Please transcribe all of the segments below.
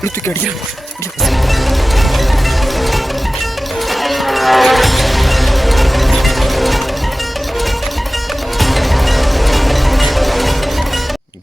கழுத்துக்கு அடியா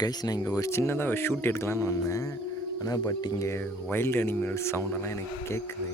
கைஸ். நான் இங்கே ஒரு சின்னதாக ஒரு ஷூட் எடுக்கலான்னு வந்தேன். ஆனால் பட் இங்கே வைல்டு அனிமல் சவுண்டெல்லாம் எனக்கு கேட்குது.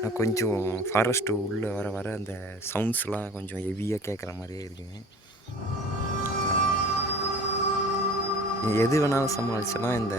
நான் கொஞ்சம் ஃபாரஸ்ட்டு உள்ளே வர வர அந்த சவுண்ட்ஸ்லாம் கொஞ்சம் ஹெவியாக கேட்குற மாதிரியே இருக்குங்க. எது வேணாலும் சமாளிச்சலாம், இந்த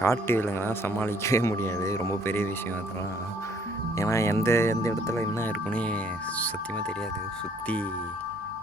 காட்டு விலங்குலாம் சமாளிக்கவே முடியாது. ரொம்ப பெரிய விஷயம் அதெல்லாம். ஏன்னா எந்த இடத்துல என்ன இருக்குன்னே சத்தியமாக தெரியாது. சுற்றி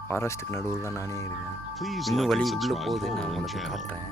ஃபாரஸ்ட்டுக்கு நடுவில் தான் நானே இருக்கேன். இன்னும் வழி உள்ளே போகுது, நான் உங்களுக்கு காட்டுறேன்.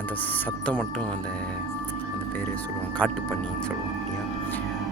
அந்த சத்தம் மட்டும் அந்த பேர் சொல்லுவாங்க, காட்டு பண்ணின்னு சொல்லுவாங்க இல்லையா,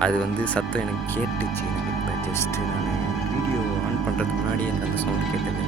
அது வந்து சத்தம் எனக்கு கேட்டுச்சு. எனக்கு இப்போ ஜஸ்ட்டு நான் வீடியோ ஆன் பண்ணுறதுக்கு முன்னாடி எனக்கு அந்த சவுண்ட் கேட்டது.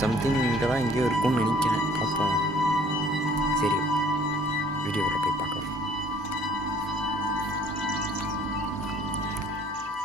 சம்திங் இங்கே தான் எங்கேயோ இருக்கும்னு நினைக்கிறேன். பார்ப்போம். சரி, வீடியோவில் போய் பார்க்கலாம்.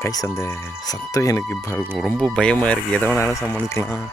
கைஸ், அந்த சத்தம் எனக்கு இப்போ ரொம்ப பயமாக இருக்குது. எதை வேணாலும் சமாளிக்கலாம்,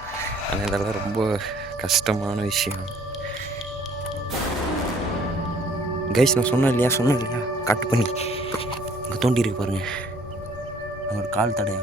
ஆனால் இதெல்லாம் ரொம்ப கஷ்டமான விஷயம். கைஸ், நான் சொன்னேன் இல்லையா காட்டு பண்ணி இங்கே தோண்டி இருக்கு பாருங்கள். நம்மளோட கால் தடையா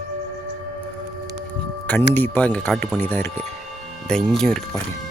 கண்டிப்பாக இங்கே காட்டு பண்ணி தான் இருக்குது. இந்த இங்கேயும் இருக்குது பாருங்கள்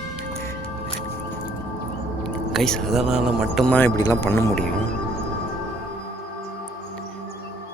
கைஸ். அதனால் மட்டும்தான் இப்படிலாம் பண்ண முடியும்.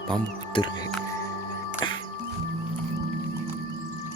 பாம்பு புத்து இருக்கு.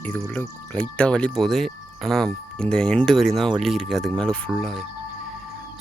இது உள்ள லைட்டாக வலி போகுது, ஆனால் இந்த எண்டு வரி தான் வலி இருக்குது. அதுக்கு மேலே ஃபுல்லாக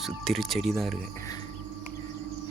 சுத்திரி செடி தான் இருக்குது.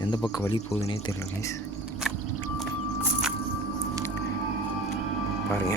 எந்த பக்கம் வலி போகுதுன்னே தெரியல கைஸ். பாருங்க,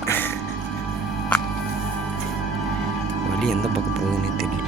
வலி எந்த பக்கம் போகுதுன்னே தெரியல.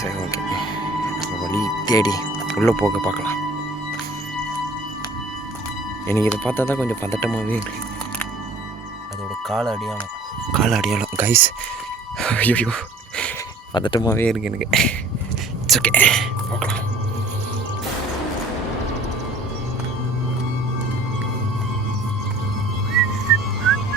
சரி, ஓகே, வலி தேடி உள்ளே போக பார்க்கலாம். எனக்கு இதை பார்த்தா தான் கொஞ்சம் பதட்டமாகவே இருக்கு. அதோட கால அடையாளம் கைஸ். ஐயோ, பதட்டமாகவே இருக்கு எனக்கு. இட்ஸ் ஓகே, பார்க்கலாம்.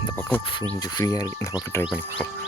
இந்த பக்கம் கொஞ்சம் ஃப்ரீயாக இருக்குது. இந்த பக்கம் ட்ரை பண்ணி பார்ப்போம்.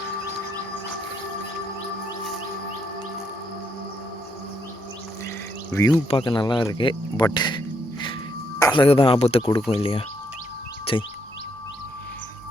வியூ பார்க்க நல்லா இருக்கு, பட் அழகு தான் ஆபத்தை கொடுக்கும் இல்லையா? சரி,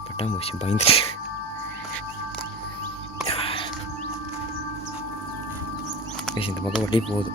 பட்டாம்பூச்சி பயந்துட்டு. இந்த பக்கம் வழி போகுது.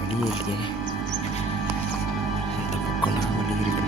வழியே இல்லையே, இந்த பக்கம் நான் வழி இருக்கு.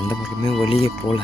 எந்த பக்கமே வழியே போல.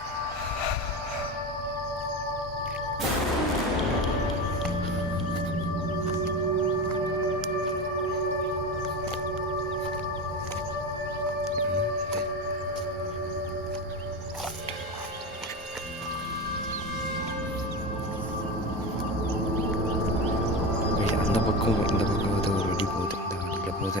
இந்த பக்கம் வந்து ஒரு வழி போகுது. இந்த வழியில் போகுது.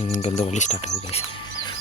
இங்கேருந்து வழி ஸ்டார்ட் ஆகுது கைஸ்.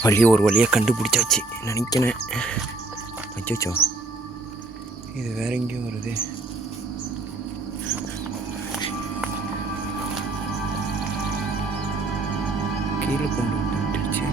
வழியை ஒரு வழியாக கண்டுபிடிச்சாச்சு நினைக்கிறேன். வச்சோ இது வேற எங்கேயும் வருது. கீழே கொண்டு விட்டுருச்சு.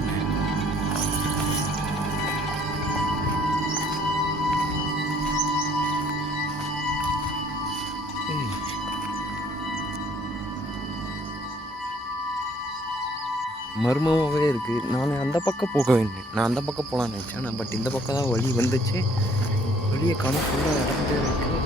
மர்மமாகவே இருக்குது. நான் அந்த பக்கம் போக வேண்டும். நான் அந்த பக்கம் போகலான்னு நினச்சேன். பட் இந்த பக்கம் தான் வழி வந்துச்சு. வழியை காண ஃபுல்லாக இறந்து இருக்குது.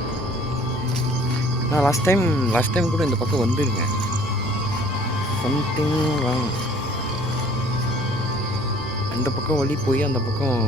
நான் லாஸ்ட் டைம் கூட இந்த பக்கம் வந்துருங்க. Something wrong. அந்த பக்கம் வழி போய் அந்த பக்கம்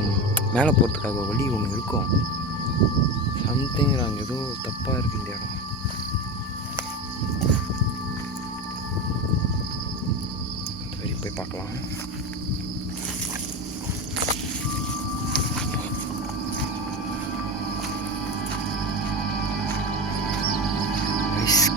மேலே போகிறதுக்காக வழி ஒன்று இருக்கும். Something wrong. ஏதோ தப்பாக இருக்குது இந்த இடம். போய் பார்க்கலாம்.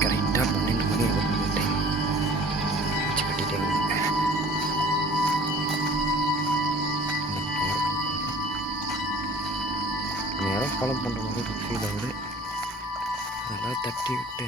கரெக்டாக 12 மணி டைம் வச்சு கட்டிட்டேன். நேரம் ஃபாலோ பண்ணுற மாதிரி ஃபீல் ஆகுது. அதெல்லாம் தட்டி விட்டு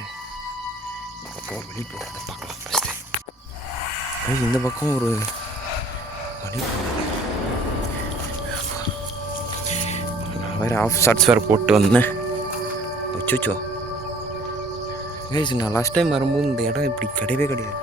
வெளியே போகிறத பார்க்கலாம். ஃபஸ்ட்டு இந்த பக்கம் ஒரு வழி போகுது. நான் வேறு ஆஃப் ஷார்ட்ஸ் வேறு போட்டு வந்தேன். வச்சுச்சோ கைஸ், நான் லாஸ்ட் டைம் வரும்போது இந்த இடம் இப்படி கிடையவே கிடையாது.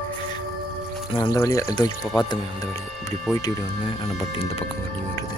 நான் அந்த வழியை இதோ இப்போ பார்த்தேன். அந்த வழியை இப்படி போயிட்டு இப்படி வந்தேன். ஆனால் பட் இந்த பக்கம் வழி வருது.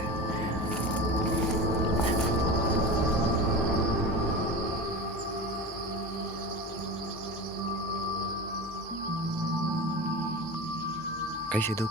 கைஸ் ஏதோ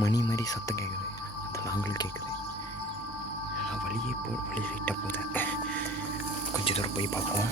மணி மாதிரி சத்தம் கேட்குது. அந்த லாங்கில் கேட்குது. நான் வழி லைட்டாக போதேன். கொஞ்சம் தூரம் போய் பார்ப்போம்.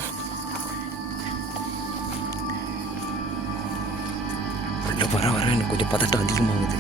உள்ள வர எனக்கு கொஞ்சம் பதட்டம் அதிகமாகுது.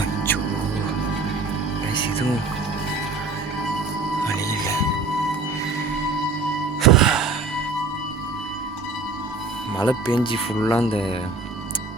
அச்சோ கைஸ், இதுவும் வழி இல்லை. மழை பேஞ்சு ஃபுல்லாக அந்த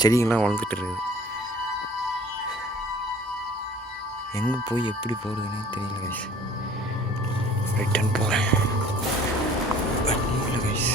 செடிங்கெல்லாம் வளர்ந்துட்டு இருக்குது. எங்கே போய் எப்படி போகிறதுனே தெரியல கைஸ். ரிட்டர்ன் போகிறேன். வழி இல்லை கைஸ்.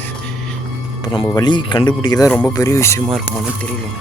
இப்போ நம்ம வழி கண்டுபிடிக்கிறதா ரொம்ப பெரிய விஷயமா இருக்குமான்னு தெரியல.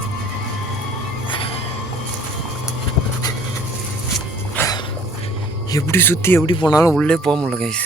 எப்படி சுற்றி எப்படி போனாலும் உள்ளே போக முடியல கைஸ்.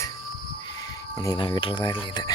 இன்னைக்கு நான் விட்டுறதா இல்லை இதை.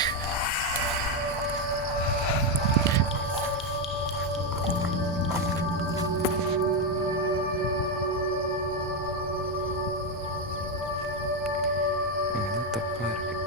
தப்பாக இருக்கு.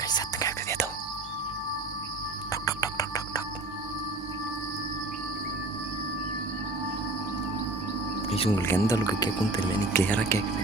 கை சத்தம் கேட்குது ஏதோ. டக் டக் டக் டக் டக் டக். ப்ளீஸ், உங்களுக்கு எந்த அளவுக்கு கேட்கும்னு தெரியல. எனக்கு கிளியராக கேட்குது.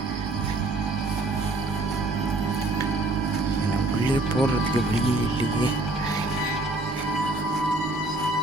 என்ன உள்ளே போடுறதுக்கு வழியே இல்லையே.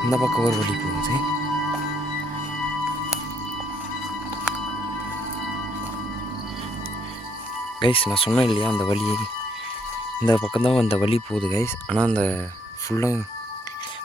இந்த பக்கம் ஒரு வழி போகுது. கைஸ், நான் சொன்னேன் இல்லையா அந்த வழி இந்த பக்கம்தான் அந்த வழி போகுது கைஸ். ஆனால் அந்த ஃபுல்லாக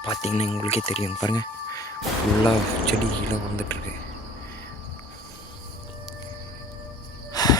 பார்த்தீங்கன்னா உங்களுக்கே தெரியும் பாருங்கள். ஃபுல்லாக செடி கீழே வந்துட்டுருக்கு.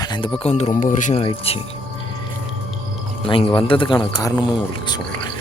நான் இந்த பக்கம் வந்து ரொம்ப வருஷம் ஆயிடுச்சு. நான் இங்கே வந்ததுக்கான காரணமும் உங்களுக்கு சொல்கிறேன்.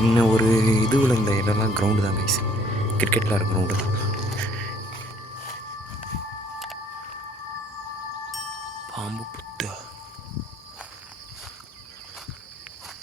இன்னும் ஒரு இதுவில் இந்த இடம்லாம் கிரவுண்டு தான் கைஸ். கிரிக்கெட் விளாட்ற கிரவுண்டு தான். பாம்பு புத்து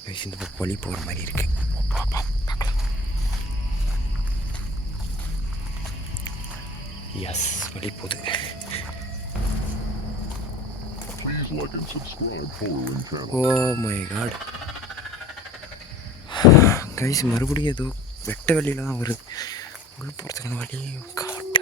கைஸ். இந்த பக்கம் வழி போகிற மாதிரி இருக்கு. பார்க்கலாம். எஸ், வழி போகுது. ஓ மை காட் கைஸ், மறுபடியும் ஏதோ வெட்ட வழியில் தான் வருது. உள்ள போகிறதுக்கான வழி காட்ட.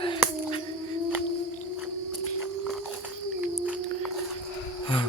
உள்ளே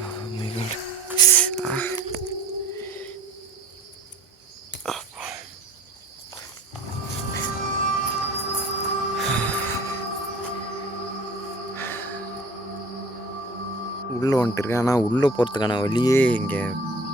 வந்துட்டுருக்கேன். ஆனால் உள்ளே போகிறதுக்கான வழியே இங்கே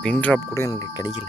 பின் ட்ராப் கூட எனக்கு கிடைக்கல.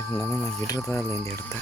இருந்தாலும் நான் விடுறதா இல்லை இந்த இடத்த.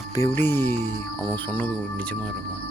அப்போ எப்படி அவன் சொன்னது நிஜமாக இருக்கும்?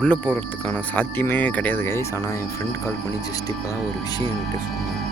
உள்ளே போகிறதுக்கான சாத்தியமே கிடையாது கைஸ். ஆனால் என் ஃப்ரெண்ட் கால் பண்ணி ஜஸ்ட் இப்போ தான் ஒரு விஷயம் என்கிட்ட சொன்னேன்.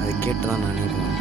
அதை கேட்டு தான் நானே போனேன்.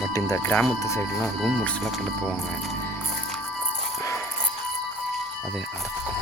பட் இந்த கிராமத்து சைடுலாம் ரூமர்ஸ்லாம் கொண்டு போவாங்க. அது அந்த பக்கம்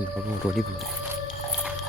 இந்த பக்கம் ஒரு வழி போகுது.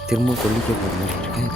திரும்ப கொல்லிக்க போகிற மாதிரி இருக்கேன்.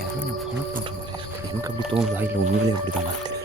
யாரும் நான் ஃபாலோ பண்ணுற மாதிரி இருக்குது. எனக்கு அப்படி தோணுதா இல்லை உண்மையிலே அப்படி தான் தெரியல.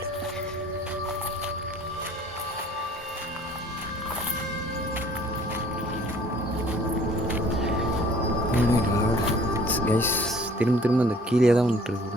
கைஸ் திரும்ப அந்த கீழே தான் வந்துட்டுருக்கு.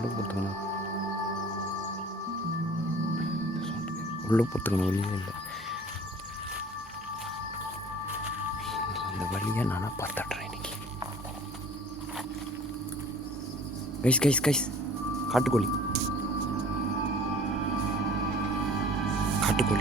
உள்ளே போகிறதுக்கான வழியே இல்லை. இந்த வழியை நானாக பார்த்துட்றேன் இன்னைக்கு. கைஸ் கைஸ் கைஸ் காட்டுக்கோழி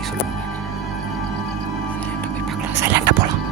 சொல்லுவாங்க. போய் பார்க்கலாம். சைலண்டாக போகலாம்.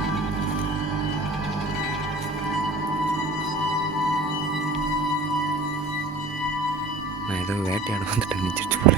நான் ஏதோ வேட்டையாட வந்துட்டு நினச்சிருச்சு போல.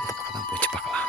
இந்த பக்கம் தான் போச்சு பார்க்கலாம்.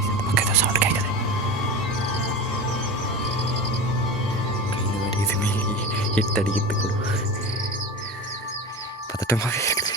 இந்த பக்கம் ஏதோ சவுண்ட் கேட்குது. கையில் வேறு எதுவுமே எடுத்து அடிக்கிறதுக்கு கூட பதட்டமாகவே இருக்குது.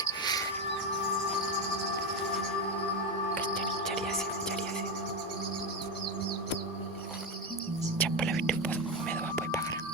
செப்பலை விட்டு போதும் மெதுவாக போய் பார்க்குறேன்.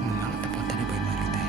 இந்த மரத்தை பார்த்தாலே பயமாக இருக்குது.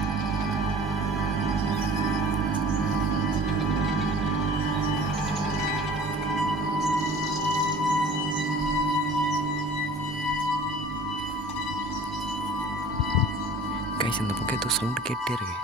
கைஸ் இந்த பக்கம் ஏதோ சவுண்டு கேட்டே இருக்கு.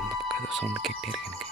அந்த பக்கம் ஏதோ சவுண்டு கேட்டே இருக்கு எனக்கு.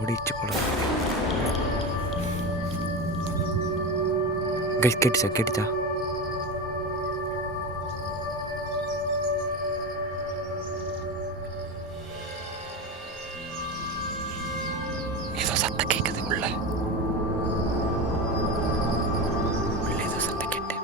ஓடிச்சு போல. கைஸ் கேட்டுச்சா? ஏதோ சத்தம் கேட்குது உள்ள ஏதோ சத்தம் கேட்டு.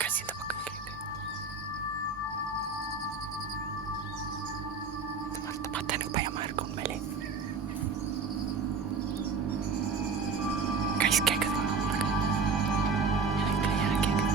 கைஸ் இந்த பக்கம் கேட்டு. இந்த மரத்தை பார்த்தா எனக்கு பயமாக இருக்கு உண்மையிலே. கைஸ் கேட்குது. எனக்கு கிளியராக கேட்குது.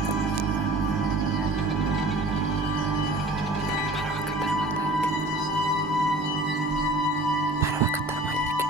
பறவை கத்துற மாதிரி இருக்கு.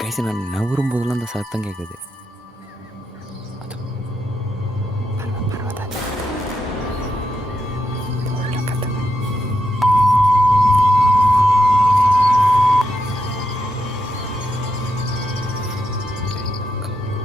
கைஸ் நான் நவரும் போதெல்லாம் அந்த சத்தம் கேட்குது. பறவை தான் உள்ள கத்துது.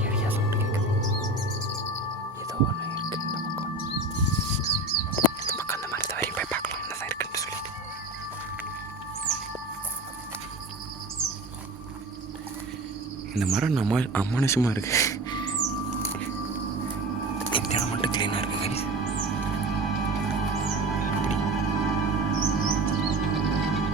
ஹெவியாக சவுண்டு கேட்குது. ஏதோ ஒன்று இருக்குது இந்த பக்கம். இந்த பக்கம் அந்த மரத்தை வரையும் போய் பார்க்கலாம் என்னதான் இருக்குன்னு சொல்லிட்டு. இந்த மரம் அமானுஷமாக இருக்குது. இந்த இடம் மட்டும் க்ளீனாக இருக்குது கைஸ். அப்படி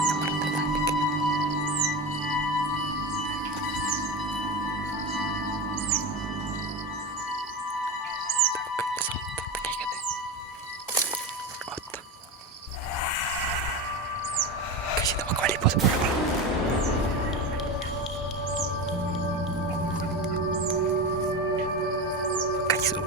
இந்த மரத்தை தான் இருக்குது. இந்த பக்கம் இந்த சத்தத்தை கேட்குது. அத்தா ஆசைப்படுறேன்.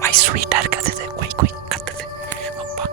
வாய் ஸ்வீட்டாக இருக்காது, கொய் கொய் கத்துது. அப்பா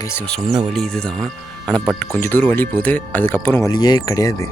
கைஸ், நான் சொன்ன வழி இதுதான். ஆனால் பட் கொஞ்சம் தூரம் வழி போகுது, அதுக்கப்புறம் வழியே கிடையாது.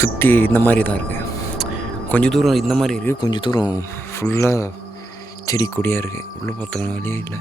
சுற்றி இந்த மாதிரி தான் இருக்குது. கொஞ்சம் தூரம் இந்த மாதிரி இருக்குது, கொஞ்சம் தூரம் ஃபுல்லாக செடி கொடியாக இருக்குது. உள்ளே பார்த்தோன்னா வழியே இல்லை.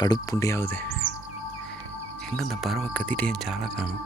கடுப்புண்டியாகுது. எங்கே அந்த பறவை கத்திட்டே சாலை காணும்.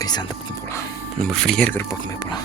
கைஸ், அந்த பக்கம் போகலாம். நம்ம ஃப்ரீயாக இருக்கிற பக்கமே போகலாம்.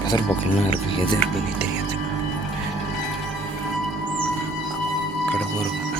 புதர் பக்கம்லாம் இருக்குது, எது இருக்குன்னு தெரியாது. கடுப்பாக இருக்கும்.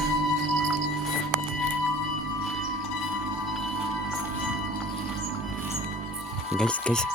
கைஸ் கைஸ்,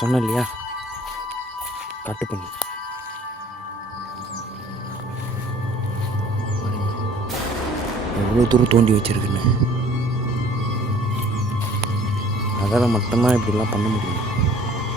சொன்னேன் இல்லையா, காட்டு பண்ணி எவ்வளோ தூரம் தோண்டி வச்சுருக்குன்னு. அதால் மட்டும்தான் இப்படிலாம் பண்ண முடியும்.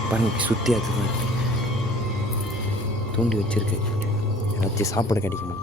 பாருங்க, சுற்றி அதுதான் தோண்டி வச்சுருக்கு. ஏதாச்சும் சாப்பாடு கிடைக்குமா?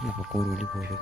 இந்த பக்கம் ஒரு வழி போகுது.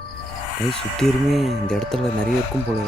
கை சுற்றியுமே இந்த இடத்துல நிறைய இருக்கும் போல.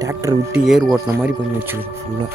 டிராக்டர் விட்டு ஏர் ஓட்டின மாதிரி பண்ணி வச்சுருக்கு ஃபுல்லாக.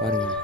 பாருங்கள்,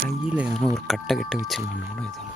கையில் எதனா ஒரு கட்டை வச்சுருந்தோம்னா கூட இது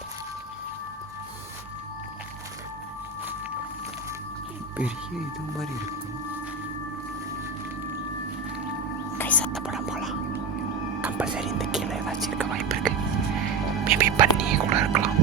பெரிய இது மாதிரி இருக்கு. கை சத்தப்படம் போகலாம். கம்பல்சரி இந்த கீழே ஏதாச்சும் இருக்க வாய்ப்பு இருக்கு. மேபி பண்ணி கூட இருக்கலாம்.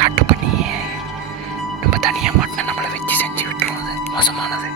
காட்டு பண்ணி நம்ம தனியாக மாட்டினா நம்மளை வச்சு செஞ்சு விட்டுரும். அது மோசமானது.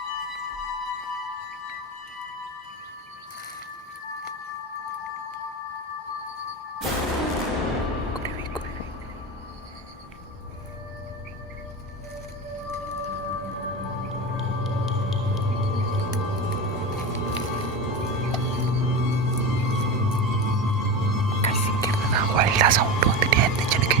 வைல்டாக சவுண்டு வந்துட்டே இருந்துச்சு எனக்கு.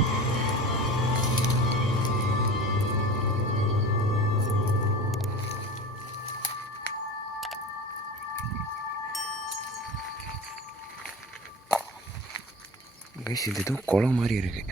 கைஸ், இது ஏதோ குளம் மாதிரி இருக்கு.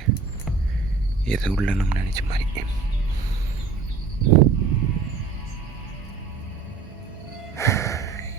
எது உள்ள நம்ம நினைச்ச மாதிரி.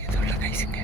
இது உள்ள கைஸுங்க.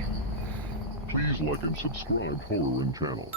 Please like and subscribe Horror channel.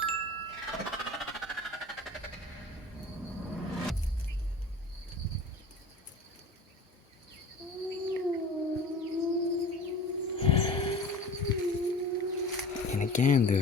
எனக்கே அந்த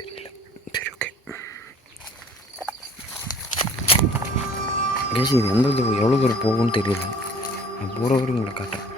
தெரியல. சரி, ஓகே கேஷ், இது எந்த எவ்வளோ தூரம் போகும்னு தெரியல. நான் போகிற வரையும் உங்களை காட்டுறேன்.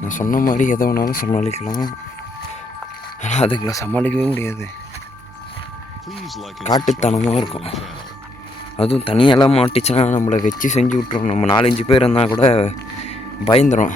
நான் சொன்ன மாதிரி எதை வேணாலும் சமாளிக்கலாம், ஆனால் அதுங்களை சமாளிக்கவே முடியாது. காட்டுத்தனமாக இருக்கும். அதுவும் தனியெல்லாம் மாட்டிச்சுன்னா நம்மளை வச்சு செஞ்சு விட்ருவோம். நம்ம 4-5 பேர் இருந்தால் கூட பயந்துடும்.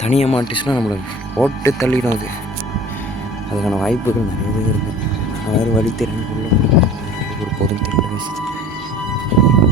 தனியாக மாட்டிச்சுன்னா நம்மளை போட்டு தள்ளிடும். அதுக்கான வாய்ப்புகள் நிறையவே இருக்குது. வேறு வழி தெரியும் உள்ள ஒரு போதும் தெரியல. வச்சு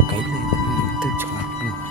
கையில் எதுவுமே எடுத்து வச்சு பார்க்கணும்.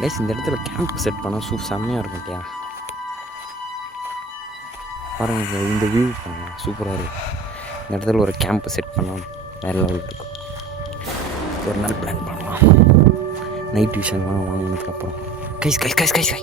கைஸ், இந்த இடத்துல கேம்ப் செட் பண்ணால் செம்மையாக இருக்கும் இல்லையா? பாருங்கள், இந்த வியூ பாருங்கள், சூப்பராக இருக்கும். இந்த இடத்துல ஒரு கேம்ப் செட் பண்ணால் வேறு லெவல் இருக்கும். ஒரு நாள் பிளான் பண்ணலாம். நைட் விஷன்லாம் வாங்கினதுக்கப்புறம். கைஸ் கைஸ் கைஸ் கைஸ் கை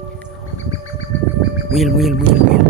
முயல் முயல் முயல் முயல்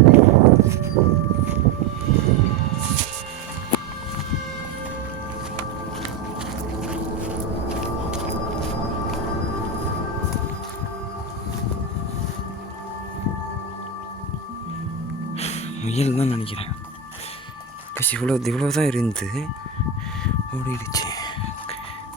முயல் தான் நினைக்கிறேன். கைஸ், இவ்வளோ தான் இருந்து ஓடிடுச்சு.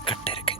கட்டை இருக்கு.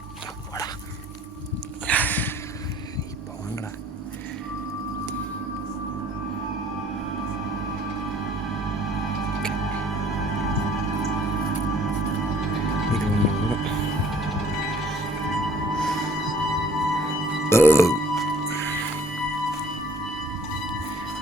இது ஒன்று வரும்.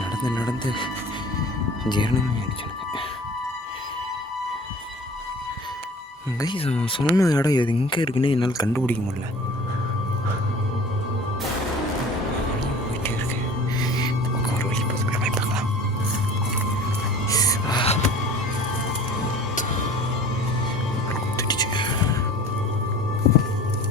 நடந்து நடந்து ஜீரணமே ஆயிடுச்சு எனக்கு. சொன்ன இடம் இது எங்கே இருக்குன்னு என்னால் கண்டுபிடிக்க முடியல. போயிட்டே இருக்கு. இந்த பக்கம் ஒரு வழி போதுக்குள்ள போய் பார்க்கலாம்.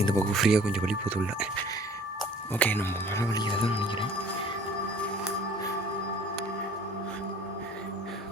இந்த பக்கம் ஃப்ரீயாக கொஞ்சம் வழி போதும் இல்லை. ஓகே, நம்ம மன வழியை தான் நினைக்கிறேன்.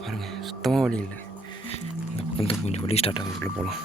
பாருங்க, சுத்தமாக வழி இல்லை. இந்த பக்கம் கொஞ்சம் வழி ஸ்டார்ட் ஆகுதுக்குள்ளே போகலாம்.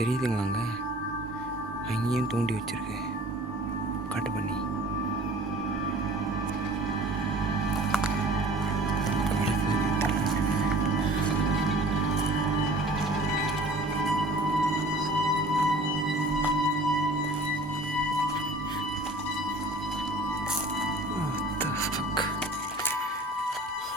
தெரியுதுங்களாங்க, அங்கேயும் தோண்டி வச்சிருக்கு காட்டு பண்ணி.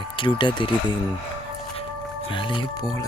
அக்யூட்டாக தெரியுது, மேலேயே போகல,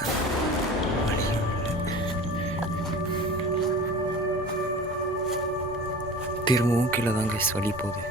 வழியும் இல்லை. திரும்பவும் கீழே தான் கைஸ் வழி போகுது.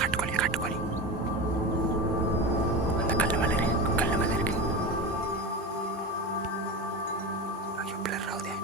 காட்டுக்கோழி காட்டுக்கோழி அந்த கல் மேலே இருக்கு, கல் மேலே இருக்கு. ஐயோ, பிளர் ஆகுதே.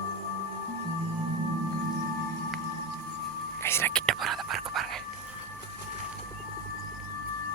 கிட்ட போறாத பறக்க பாருங்க,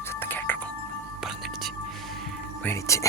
சத்தம் கேட்டிருக்கோம். பறந்துடுச்சு, போயிடுச்சு.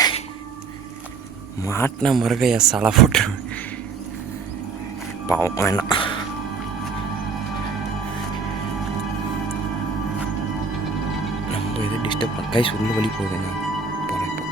மாட்டின முருகையா சலை போட்டுருவேன். பாவம் வேணாம். நம்ம எதை டிஸ்டர்ப் பண்ண கைஸ் உள்ள வழி போகுதுண்ணா. போகிறேன் இப்போ.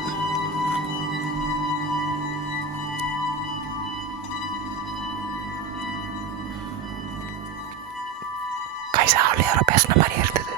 கைஸ் ஆள் யாரோ பேசின மாதிரியே இருந்தது.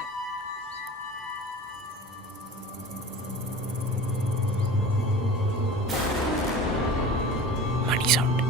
மணி சவுண்ட்.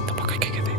இந்த பக்கம் கேட்குது.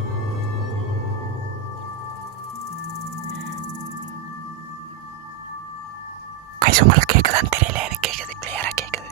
கைஸ் உங்களுக்கு கேட்குதான்னு தெரியல, எனக்கு கேட்குது, கிளியராக கேட்குது.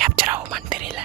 கேப்சர் ஆகுமான்னு தெரியல.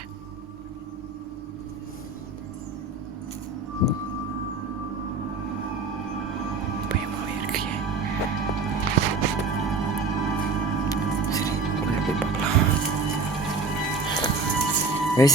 பயமாவே இருக்கு. சரி, உள்ள போய் பார்க்கலாம்.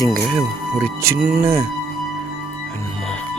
இங்கே ஒரு சின்ன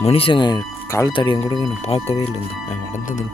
மனுஷங்க கால் தடியும் கூட நான் பார்க்கவே இல்லை. நான் நடந்தது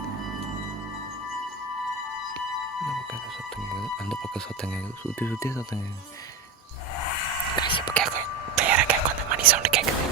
இந்த பக்கம் சத்தம் கேட்குது, அந்த பக்கம் சத்தம் கேட்குது, சுற்றி சுற்றி சத்தம் கேட்குது. இப்போ கேட்கும், கிளியராக கேட்கும், அந்த மணி சவுண்டு கேட்குது.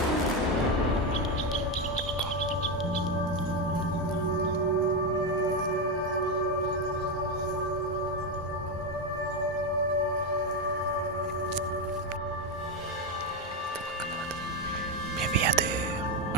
மேபி அது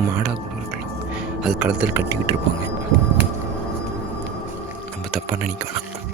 மாடாக கூட இருக்கலாம். அது கழுத்தில் கட்டிக்கிட்டு இருப்பாங்க. நம்ம தப்பாக நினைக்க வேணாம்,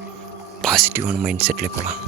பாசிட்டிவான மைண்ட் செட்டில் போகலாம்.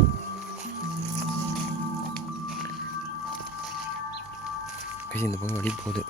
கைஸ் இந்த பக்கம் வழி போகுது.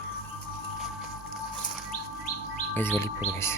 கைஸ் வழி போகுது. கைஸ்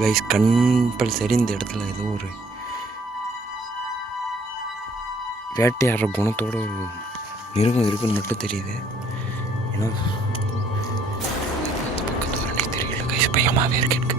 கைஸ் கம்பல்சரி இந்த இடத்துல ஏதோ ஒரு வேட்டையாடுற குணத்தோட ஒரு மிருகம் இருக்குன்னு மட்டும் தெரியுது. ஏன்னா பக்கத்து வரனே தெரியல கைஸ், பயமாகவே இருக்கு எனக்கு.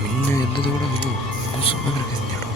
முன்ன இருந்தது கூட மோசமாக இருக்குது இந்த இடம்.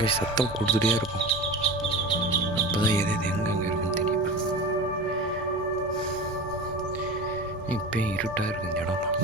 கைஸ் சத்தம் கொடுத்துட்டே இருக்கும், அப்போ தான் எது எங்கே இருக்குன்னு தெரியும். இப்போயும் இருட்டாக இருக்குது இந்த இடம்லாம்.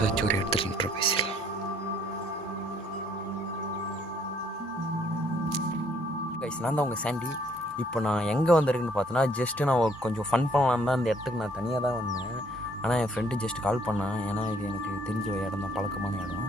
ஏதாச்சும் ஒரு இடத்துல இன்ட்ரோ பேசலாம். கைஸ், நான் தான் உங்கள் சாண்டி. இப்போ நான் எங்கே வந்திருக்குன்னு பார்த்தோன்னா, ஜஸ்ட்டு நான் கொஞ்சம் ஃபன் பண்ணலான்னு தான் இந்த இடத்துக்கு நான் தனியாக தான் வந்தேன். ஆனால் என் ஃப்ரெண்டு ஜஸ்ட் கால் பண்ணான். ஏன்னா இது எனக்கு தெரிஞ்ச இடம் தான், பழக்கமான இடம்.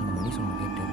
இந்த மணி சொன்ன கேட்டு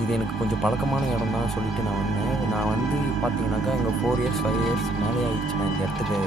இது எனக்கு கொஞ்சம் பழக்கமான இடம் தான் சொல்லிவிட்டு நான் வந்தேன். நான் வந்து பார்த்தீங்கன்னாக்கா இங்கே 4 இயர்ஸ் 5 இயர்ஸ் மேலே ஆகிடுச்சு நான் இந்த இடத்துக்கு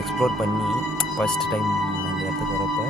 எக்ஸ்ப்ளோர் பண்ணி ஃபஸ்ட் டைம் இந்த இடத்துக்கு வரப்போ.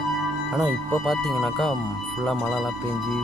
ஆனால் இப்போ பார்த்தீங்கன்னாக்கா ஃபுல்லாக மழைலாம் பேஞ்சு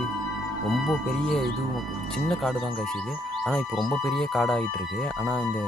ரொம்ப பெரிய இதுவும் சின்ன காடு தான் காய்ச்சி இது. ஆனால் இப்போ ரொம்ப பெரிய காடாகிட்டுருக்கு. ஆனால் இந்த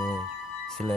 சில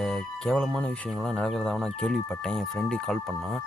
கேவலமான விஷயங்கள்லாம் நடக்கிறதாகவும் நான் கேள்விப்பட்டேன். என் ஃப்ரெண்டு கால் பண்ணான்.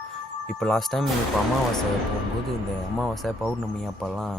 இப்போ லாஸ்ட் டைம் இப்போ அமாவாசை போகும்போது இந்த அமாவாசை பௌர்ணமி அப்போல்லாம்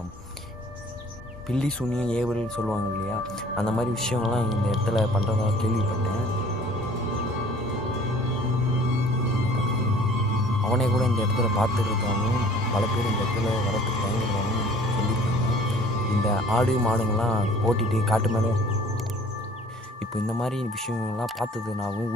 பில்லி சூனியம் ஏவல் சொல்லுவாங்க இல்லையா, அந்த மாதிரி விஷயங்கள்லாம் இந்த இடத்துல பண்ணுறதாக கேள்விப்பட்டேன். அவனே கூட இந்த இடத்துல பார்த்துருக்காகவும் பல பேர் இந்த இடத்துல வரத்துக்கு தயங்குறதாகவும் சொல்லியிருக்காங்க. இந்த ஆடு மாடுங்கள்லாம் ஓட்டிகிட்டு காட்டு மேலே இப்போ இந்த மாதிரி விஷயங்கள்லாம் பார்த்ததுனாவும்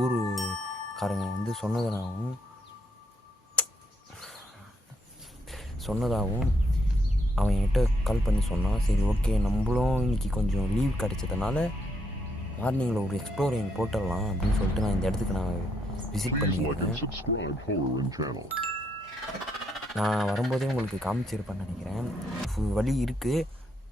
ஊருக்காரங்க வந்து சொன்னதாகவும் அவன் என்கிட்ட கால் பண்ணி சொன்னான். சரி ஓகே, நம்மளும் இன்றைக்கி கொஞ்சம் லீவ் கிடச்சதுனால மார்னிங்கில் ஒரு எக்ஸ்ப்ளோரிங் போட்டுடலாம் அப்படின்னு சொல்லிட்டு நான் இந்த இடத்துக்கு நான் விசிட் பண்ணியிருக்கேன். நான் வரும்போதே உங்களுக்கு காமிச்சிருப்பேன்னு நினைக்கிறேன். வழி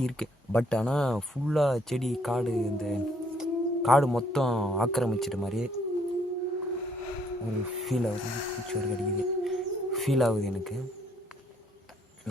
இருக்குது. பட் ஆனால் ஃபுல்லாக செடி காடு, இந்த காடு மொத்தம் ஆக்கிரமிச்சிட்ட மாதிரியே ஒரு ஃபீல் ஆகுது எனக்கு.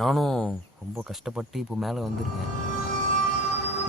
நானும் ரொம்ப கஷ்டப்பட்டு இப்போ மேலே வந்திருக்கேன்.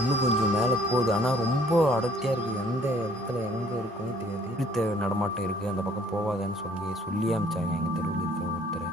இன்னும் கொஞ்சம் மேலே போகுது. ஆனால் ரொம்ப அடர்த்தியாக இருக்குது. எந்த இடத்துல எங்கே இருக்குன்னு தெரியாது. சிறுத்தை நடமாட்டம் இருக்குது, அந்த பக்கம் போகாதன்னு சொல்லி அமிச்சாங்க. எங்கள் தெருவில் இருக்கிற ஒருத்தர்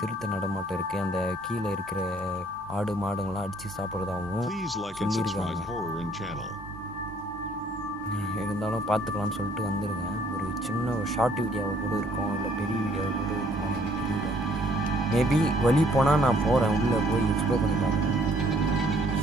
சிறுத்தை நடமாட்டம் இருக்குது, அந்த கீழே இருக்கிற ஆடு மாடுங்கள்லாம் அடித்து சாப்பிட்றதாகவும் சொல்லியிருக்காங்க. இருந்தாலும் பார்த்துக்கலான்னு சொல்லிட்டு வந்துடுங்க. ஒரு சின்ன ஷார்ட் வீடியோவை கூட இருக்கும், இல்லை பெரிய வீடியோவை கூட இருக்கும், எனக்கு தெரியல. மேபி வழி போனால் நான் போகிறேன், உள்ளே போய் எக்ஸ்ப்ளோர் பண்ணி பார்க்குறேன்.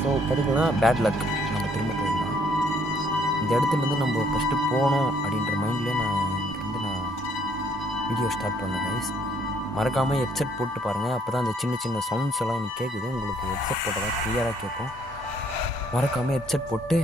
ஸோ கிடைக்கலாம் பேட் லக், நம்ம திரும்ப போயிடலாம். இந்த இடத்துலேருந்து நம்ம ஃபஸ்ட்டு போகணும் அப்படின்ற மைண்ட்லேயே நான் இங்கேருந்து வீடியோ ஸ்டார்ட் பண்ணேன் கைஸ். மறக்காமல் ஹெட்செட் போட்டு பாருங்கள், அப்போ தான் அந்த சின்ன சின்ன சவுண்ட்ஸ் எல்லாம் எனக்கு கேட்குது. உங்களுக்கு ஹெட்செட் போட்டதாக கிளியராக கேட்கும். மறக்காமல் ஹெட்செட் போட்டு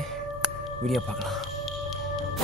வீடியோ பார்க்கலாம்.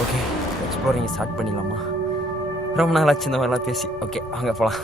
ஓகே, எக்ஸ்ப்ளோரிங் ஸ்டார்ட் பண்ணிடலாமா? ரொம்ப நாள் ஆச்சு இந்த மாதிரிலாம் பேசி. ஓகே, வாங்க போகலாம்.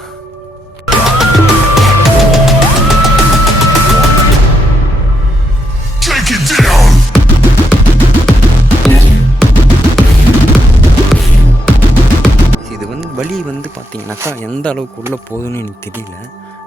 இது வழி பார்த்தீங்கன்னாக்கா எந்த அளவுக்கு உள்ளே போகுதுன்னு எனக்கு தெரியல.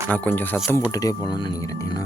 நான் கொஞ்சம் சத்தம் போட்டுகிட்டே போகலான்னு நினைக்கிறேன். ஏன்னா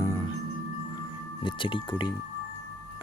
இந்த செடி கொடி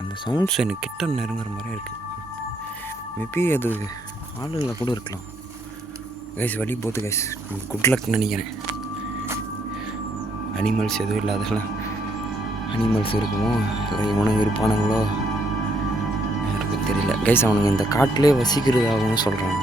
அந்த சவுண்ட்ஸ் எனக்கு கிட்ட நெருங்குற மாதிரியே இருக்குது. மேபி அது ஆளுங்களை கூட இருக்கலாம். கைஸ் வழி போகுது கைஸ், குட் லக்னு நினைக்கிறேன். அனிமல்ஸ் எதுவும் இல்லாதெல்லாம் அனிமல்ஸ் இருக்குமோ, இவனுங்க இருப்பானுங்களோ யாருக்கு தெரியல கைஸ். அவனுங்க இந்த காட்டிலே வசிக்கிறதாகவும் சொல்கிறாங்க.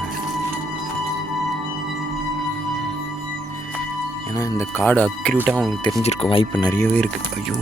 ஏன்னா இந்த காடு அக்யூரேட்டாக அவனுக்கு தெரிஞ்சிருக்க வாய்ப்பு நிறையவே இருக்குது. ஐயோ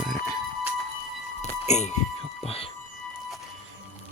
வேறு அப்பா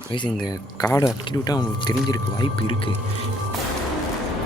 கைஸ், இந்த காடு அக்யூரேட்டாக அவனுக்கு தெரிஞ்சிருக்க வாய்ப்பு இருக்குது.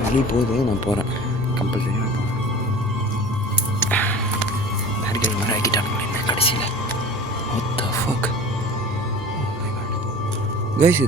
வழி போகுது, நான் போகிறேன், கம்பல்சரி நான் போகிறேன். பேரிகேட் மாதிரி ஆக்கிட்டானுங்களே இந்த கடைசியில். வாட் தி ஃபக் கைஸ்,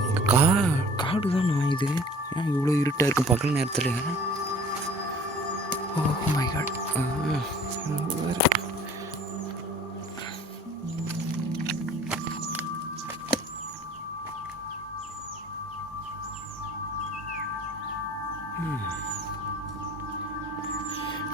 காடு தான் நான் இது. ஏன் இவ்வளோ இருட்டாக இருக்கும் பகல் நேரத்தில்? Oh my God.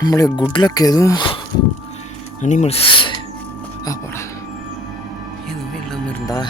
நம்மளுக்கு குட் லக் எதுவும் அனிமல்ஸ் ஆப்பாடா எதுவுமே இல்லாமல் இருந்தால்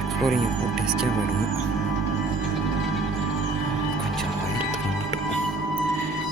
எக்ஸ்ப்ளோரிங்கை போட்டு எஸ்கேப் ஆகிடுவோம். கொஞ்சம் வயிறு மட்டும்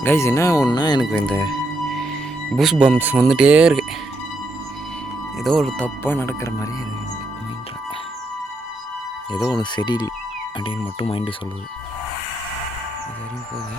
கைஸ். என்ன ஒன்றா எனக்கு இந்த பூஸ் பம்ப்ஸ் வந்துகிட்டே இருக்கு. ஏதோ ஒரு தப்பாக நடக்கிற மாதிரியே இருக்குது மைண்டில். ஏதோ ஒன்று சரியில்லை அப்படின்னு மட்டும் மைண்டு சொல்லுது. இது வரையும் போகுது.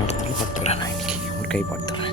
நடத்துல பார்த்துக்கிறேன். நான் இன்னைக்கு ஒரு கை பார்த்துறேன்.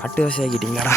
காட்டுவாசி ஆகிட்டீங்களாடா.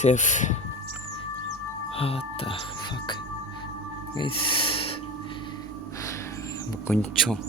சேஃப். கொஞ்சம்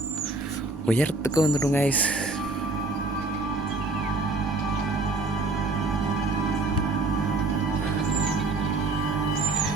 உயரத்துக்கு வந்துடும் கைஸ்.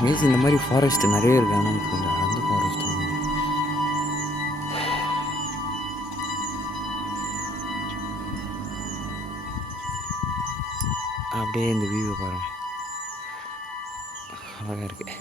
கைஸ் இந்த மாதிரி ஃபாரஸ்ட் நிறைய இருக்கு. ஆனால் கொஞ்சம் அடர்ந்த ஃபாரஸ்ட். அப்படியே இந்த வியூவை பாருங்கள், அழகாக இருக்குது.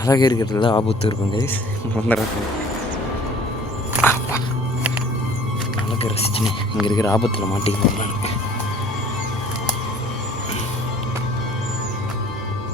அழகாக இருக்கிறதுல ஆபத்து இருக்கும் கைஸ். அழகாக ரசிச்சுன்னு இங்கே இருக்கிற ஆபத்தில் மாட்டிக்கலாம்.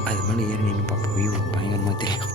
அது மேலே ஏறி நின்று பார்ப்போம், வியூ பயங்கரமாக தெரியும்.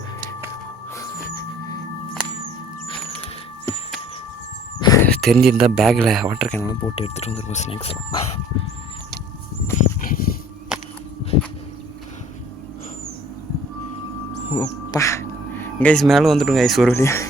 தெரிஞ்சிருந்தால் பேக்கில் வாட்டர் கேனெல்லாம் போட்டு எடுத்துகிட்டு வந்துருக்கோம் ஸ்நாக்ஸ்லாம். அப்பா கைஸ் மேலே வந்துட்டோம் கைஸ் ஒரு வழியாக.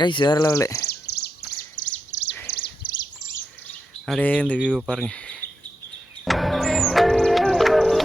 கைஸ் வேறு லெவலு. அப்படியே இந்த வியூவை பாருங்கள்.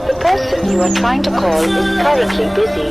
The person you are trying to call is currently busy.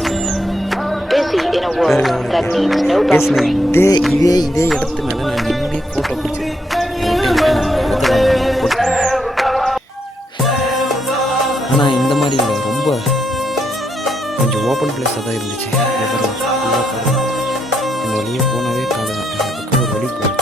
Busy in a world that needs no buffering. இதே இடத்து மேலே நான் நின்று ஃபோட்டோ பிடிச்சேன். ஆனால் இந்த மாதிரி இல்லை, ரொம்ப கொஞ்சம் ஓப்பன் பிளேஸாக தான் இருந்துச்சு. இந்த வழியே போனாவே காடு தான். இந்த பக்கம் ஒரு வழி போகும்.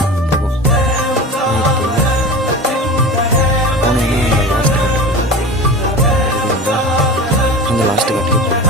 அந்த லாஸ்ட்டு கட்டுக்கு போகும்.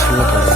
ஃபுல்லாக காடு.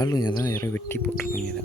ஆளுங்க தான் யாரோ வெட்டி போட்டிருக்காங்க. இதை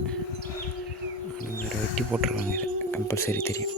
ஆளுங்க யாரோ வெட்டி போட்டிருக்காங்க. இதை கம்பல்சரி தெரியும்.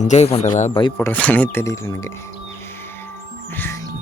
என்ஜாய் பண்ணுறதா பயப்படுறதானே தெரியல எனக்கு.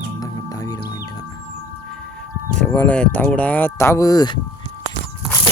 வந்தாங்க தாவிட வேண்டியதான். செவ்வாழை தாவுடா தாவு.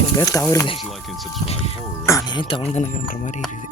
எங்கே தவறுது? நானே தவழ்ந்தனங்கன்ற மாதிரி இருக்குது.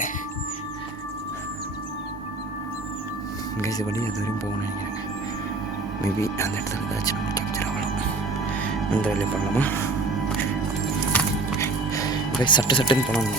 கைஸ் படி அது வரையும் போகணும்னு நினைக்கிறேன். மேபி அந்த இடத்துல ஏதாச்சும் நம்ம கேப்சர் ஆகலாம். அந்த வேலையை பண்ணலாமா? கைஸ் சட்டுன்னு போகலாம்.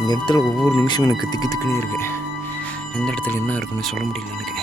இந்த இடத்துல ஒவ்வொரு நிமிஷம் எனக்கு திக்குன்னே இருக்குது. எந்த இடத்துல என்ன இருக்குன்னு சொல்ல முடியல எனக்கு.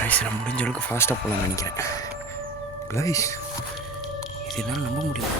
கைஸ் நான் முடிஞ்ச அளவுக்கு ஃபாஸ்ட்டாக போகலான்னு நினைக்கிறேன். கைஸ் இது என்னால் நம்ப முடியல.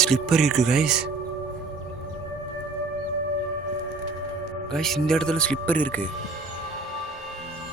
ஸ்லிப்பர் இருக்குது கைஸ். இந்த இடத்துல ஸ்லிப்பர் இருக்குது.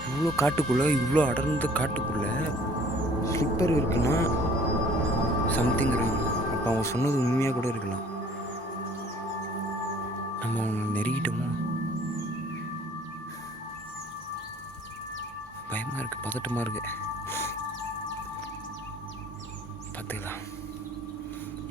இவ்வளோ காட்டுக்குள்ளே, இவ்வளோ அடர்ந்த காட்டுக்குள்ளே ஸ்லிப்பர் இருக்குன்னா சம்திங்கிறாங்க. அப்போ அவன் சொன்னது உண்மையாக கூட இருக்கலாம். நம்ம அவனை நெருங்கிட்டோமோ? பயமாக இருக்குது, பதட்டமாக இருக்குது. பார்த்துக்கலாம்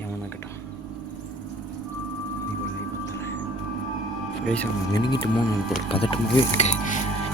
எவனா கேட்டான். கைஸ் அவன் நெருங்கிட்டோமோ எனக்கு ஒரு பதட்டமாகவே இருக்கு.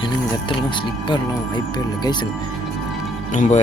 ஏன்னா இந்த இடத்துலலாம் ஸ்லிப்பர்லாம் வாய்ப்பே இல்லை கைஸ். நம்ம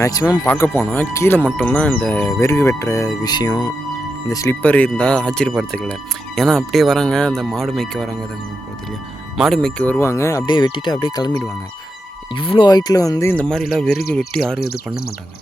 மேக்ஸிமம் பார்க்க போனால் கீழே மட்டும்தான் இந்த வெறுகு வெட்டுற விஷயம். இந்த ஸ்லிப்பர் இருந்தால் ஆச்சரியப்படுத்துக்கல. ஏன்னா அப்படியே வராங்க, அந்த மாடு மேய்க்க வராங்க, இல்லையா, மாடு மேய்க்க வருவாங்க, அப்படியே வெட்டிட்டு அப்படியே கிளம்பிடுவாங்க. இவ்வளோ ஹைட்டில் வந்து இந்த மாதிரிலாம் வெறுகு வெட்டி யாரும் இது பண்ண மாட்டாங்க.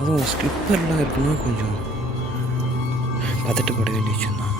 அதுவும் ஸ்லிப்பர்லாம் இருக்குன்னா கொஞ்சம் பதட்டப்பட வேண்டிய விஷயம் தான்.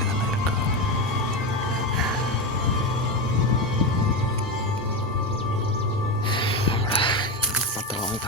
இதெல்லாம் இருக்கா? பார்த்தா வாங்க.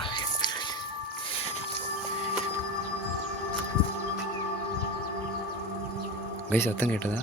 கைஸ் சத்தம் கேட்டதா?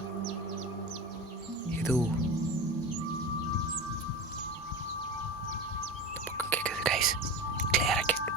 ஏதோ பக்கம் கேட்குது கைஸ். கிளியராக கேட்குது.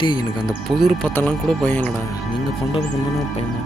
டேய் எனக்கு அந்த புதிர் பார்த்தெல்லாம் கூட பயம் இல்லைடா, நீங்கள் பண்ணுறது பண்ணா பயமா.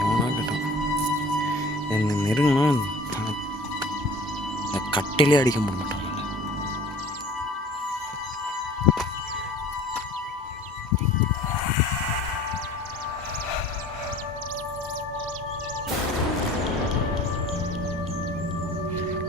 எவனா கேட்டான் என்னை நெருங்கினா இந்த கட்டையிலே அடிக்க முடிய மாட்டான்.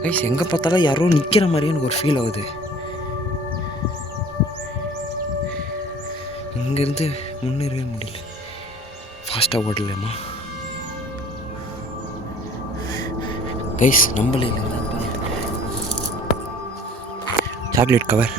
கைஸ் எங்கே பார்த்தாலும் யாரோ நிற்கிற மாதிரியே எனக்கு ஒரு ஃபீல் ஆகுது. இங்கேருந்து முன்னேறவே முடியல. ஃபாஸ்ட்டாக ஓடலாமா கைஸ்? நம்பளே இல்லைங்களா? சாக்லேட் கவர்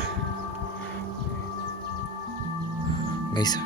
கைஸ்,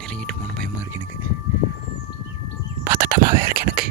நெருங்கிட்டு போன பயமாக இருக்கு எனக்கு. பதட்டமாகவே இருக்கு எனக்கு.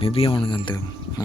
மேபி அவனுங்க அந்த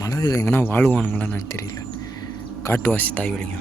மலையில் எங்கன்னா வாழுவானுங்களான்னு எனக்கு தெரியல. காட்டுவாசி தாய் வலிங்க.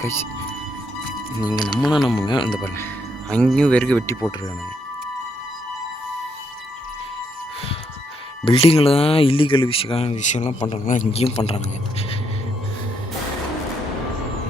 கைஸ் நீங்கள் நம்பினா நம்புங்க, அந்த பாருங்க அங்கேயும் வெறுக்கு வெட்டி போட்டுருக்கானுங்க. பில்டிங்கில் தான் இல்லீகல் விஷயம்லாம் பண்ணுறாங்களா, இங்கேயும் பண்ணுறானுங்க.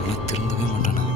ஆனால் திருந்தவே மாட்டானுங்க.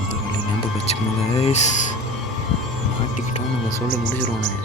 அந்த வேலையை ஞாபகம் வச்சுக்கோங்க கைஸ். மாட்டிக்கிட்டோம் நம்ம சொல்ல முடிச்சிருவானுங்க.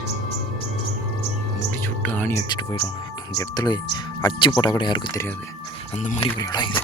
முடிச்சு விட்டு ஆணி அடிச்சுட்டு போயிடுவாங்க. இந்த இடத்துல அச்சு போட்டால் கூட யாருக்கும் தெரியாது. அந்த மாதிரி ஒரு இடம் இது.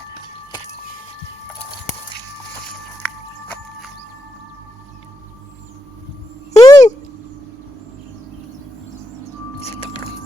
சத்தப்படும்.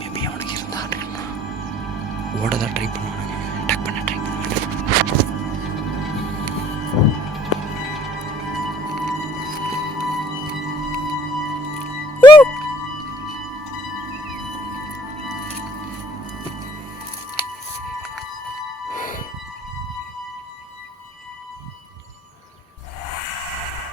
மேபி அவனுக்கு இருந்தா ஓட தான் ட்ரை பண்ணுவானுங்க. அட்டாக் பண்ண ட்ரை பண்ணுவாங்க.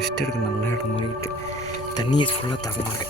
ரெஸ்ட் எடுக்க நல்ல இடம் மாதிரி இருக்கு. தண்ணியை ஃபுல்லாக தாக்கமாக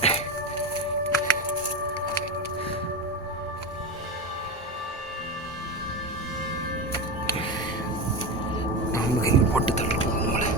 பாம்பு கை போட்டு தள்ளுறோம் உங்களை.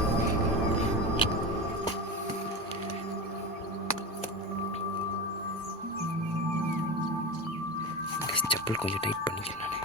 செப்பல் கொஞ்சம் டைட் பண்ணிக்கிறேன் நான்.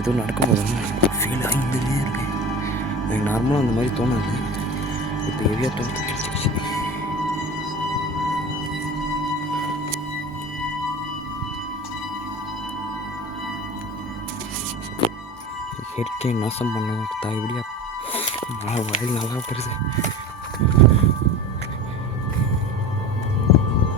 எதுவும் நடக்கும்போது ஃபீல் ஆகிட்டே இருக்கு. எனக்கு நார்மலாக அந்த மாதிரி தோணாது, இப்போ ஹெவியாக தோணுது. கிடச்சிருச்சு. இயற்கையை நாசம் பண்ண தாய்படியா மழை வயல் நல்லா பெருது.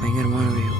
பயங்கரமான வியூ.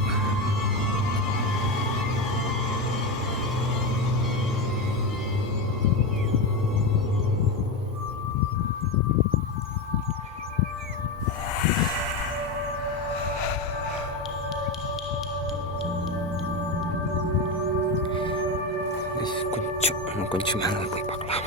கொஞ்சம் மேலே போய் பார்க்கலாம்.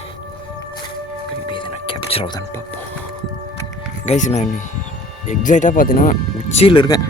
திரும்பி எதனா கேப்சர் ஆகுதான்னு பார்ப்போம். கைஸ் நான் எக்ஸாக்டாக பார்த்தீங்கன்னா உச்சியில் இருக்கேன்.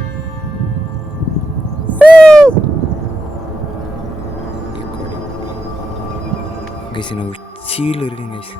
கைஸ் நான் உச்சியில் இருக்கேன் கைஸ்.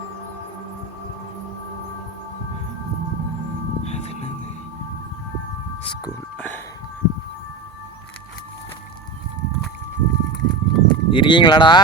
ஸ்கூல் இருக்கீங்களாடா?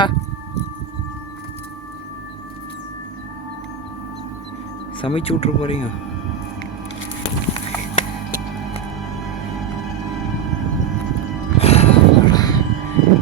சமைச்சு விட்ரு போகிறீங்க.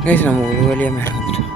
கைஸ் நம்ம ஒரு வழியாக மேலே வந்துட்டோம்.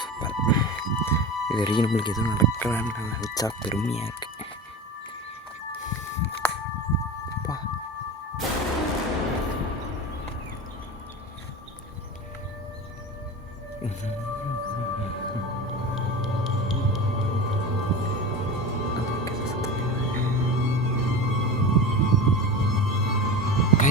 சூப்பர். இது வரைக்கும் நம்மளுக்கு எதுவும் நடக்கலான்னு நினச்சா பெருமையாக இருக்குது.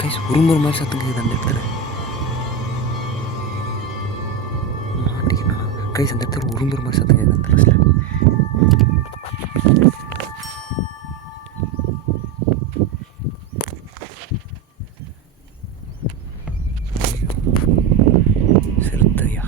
கைஸ் உருமுறை மாதிரி சத்தம் கேட்குது அந்த இடத்துல. மாட்டிக்கலாம் கைஸ், அந்த இடத்துல உருமுறை மாதிரி சத்தம் கேட்குது அந்த இடத்துல. சிறுத்தையா?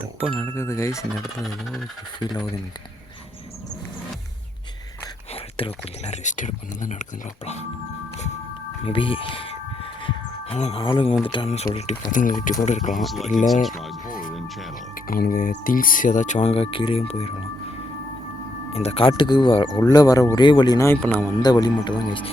தப்பாக நடக்குது கைஸ் இந்த இடத்துல. ஏதோ ஃபீல் ஆகுது எனக்கு. இடத்துல கொஞ்ச நேரம் ரெஸ்ட் எடுப்பண்ண தான் நடக்குதுன்றாப்பலாம். மேபி ஆளுங்க வந்துட்டான்னு சொல்லிட்டு பசங்கள்கிட்ட கூட இருக்கலாம், இல்லை அவனுக்கு திங்ஸ் ஏதாச்சும் வாங்க கீழேயும் போயிடலாம். இந்த காட்டுக்கு உள்ளே வர ஒரே வழினா இப்போ நான் வந்த வழி மட்டும் தான் கைஸ்.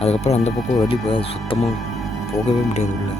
அதுக்கப்புறம் அந்த பக்கம் வழி போய் சுத்தமாக போகவே முடியாது உள்ள.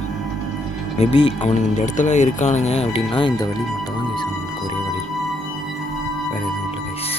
மேபி அவனுக்கு இந்த இடத்துல இருக்கானுங்க அப்படின்னா இந்த வழி மட்டும் தான் கைஸ் அவனுக்கு ஒரே வழி, வேறு எதுவும் இல்லை கைஸ்.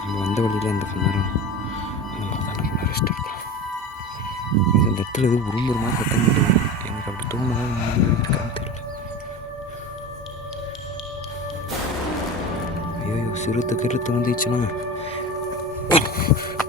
நம்ம வந்த வழியில் இந்த கொஞ்ச நேரம் தான் ரெஸ்ட் எடுக்கலாம். இந்த இடத்துல எதுவும் உரும்புற மாதிரி கத்த முடியாது. எனக்கு அப்படி தோணுதான் இருக்கான்னு தெரியல. ஐயோ சிறுத்தை கிருத்து வந்துச்சுன்னா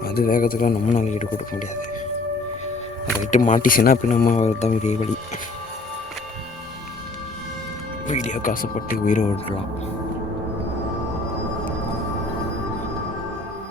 அது வேகத்துக்கு நம்மளால ஈடு கொடுக்க முடியாது. அதை விட்டு மாட்டிச்சுன்னா அப்படி நம்ம தான் பெரிய வழி. வீடியோ காசுப்பட்டு உயிரை விடலாம்.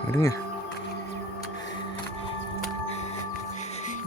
விடுங்க,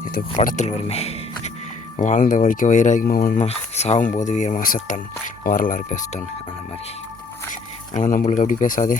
இது படத்தில் வருமே, வாழ்ந்த வரைக்கும் வைராகியமாக வாழ்ந்தான், சாகும்போது வீரமாக செத்தான், வரலாறு பேசிட்டான், அந்த மாதிரி. ஆனால் நம்மளுக்கு அப்படி பேசாதே,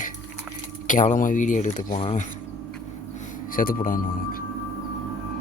கேவலமாக வீடியோ எடுத்து போனால் செத்து போடான்னு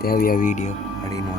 தேவையா வீடியோ அப்படின்னு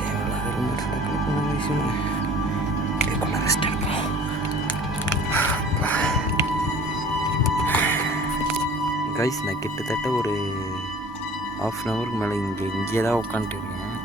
தேவையில்லாத ரொம்ப விஷயம். கொஞ்சம் ரெஸ்ட் எடுப்போம். கைஸ் நான் கிட்டத்தட்ட ஒரு ½ அன் ஹவருக்கு மேலே இங்கே தான் உட்காந்துட்டு இருக்கேன்.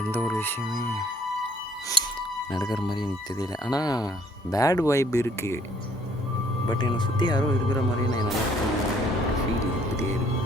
எந்த ஒரு விஷயமே நடக்கிற மாதிரி எனக்கு தெரியல. ஆனால் பேட் வைப் இருக்குது, பட் என்னை சுற்றி யாரோ இருக்கிற மாதிரி நான் ஃபீல் இருந்துகிட்டே இருக்கு.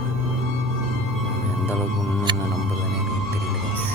எந்த அளவுக்கு உண்மை நான் நம்புறதுன்னு எனக்கு தெரியல கைஸ்.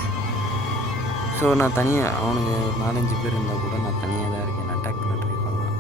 ஸோ நான் தனியாக, அவனுக்கு 4-5 பேர் இருந்தால் கூட நான் தனியாக தான் இருக்கேன். நான் அட்டாக் பண்ண ட்ரை பண்ணலாம்.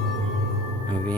மேபி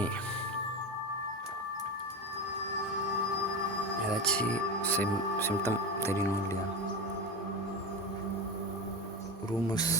ஏதாச்சும் சிம்டம் தெரியணும் இல்லையா, ரூமர்ஸ்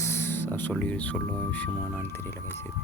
சொல்ல விஷயமானான்னு தெரியல கைஸ் இது.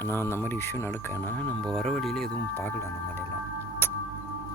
ஆனால் அந்த மாதிரி விஷயம் நடக்கனா நம்ம வர வழியில் எதுவும் பார்க்கல அந்த மாதிரிலாம்.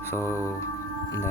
ஸோ இந்த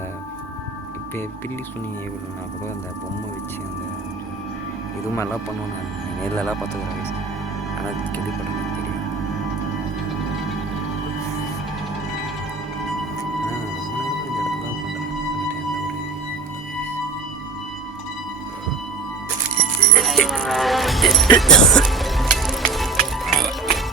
இப்போ பில்லி சுனி ஏவில்னா கூட அந்த பொம்மை வச்சு அந்த இது மாதிரிலாம் பண்ணுவோம். நான் நேரிலலாம் பார்த்துக்கிறேன் கைஸ், ஆனால் கேள்விப்பட்டேன் தெரியும்.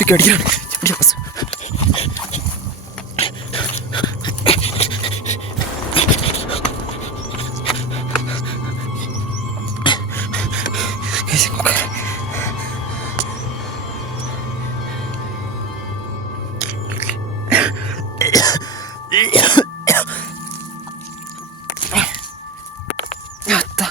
தூக்கி அடிக்கிறான்.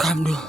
Calm down.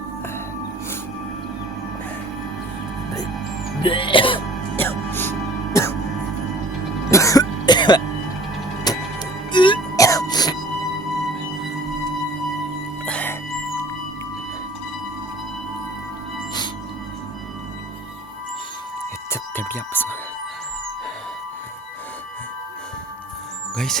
கைஸ்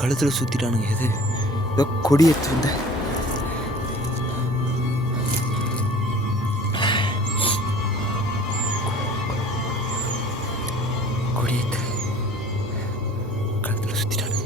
கழுத்தில் சுற்றிட்டானுங்க. எது ஏதோ கொடி எடுத்து வந்த கொடி எடுத்து கழுத்தில் சுற்றிட்டானுங்க.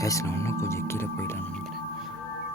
கைஸ் நான் இன்னும் கொஞ்சம் கீழே போயிடலான்னு நினைக்கிறேன்.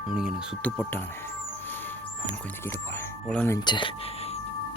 அவனுக்கு என்னை சுற்று போட்டாங்க. நான் கொஞ்சம் கீழே போகிறேன் போகலான்னு நினச்சேன்.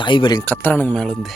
தாய் வலிங்க கத்துறானுங்க மேலேருந்து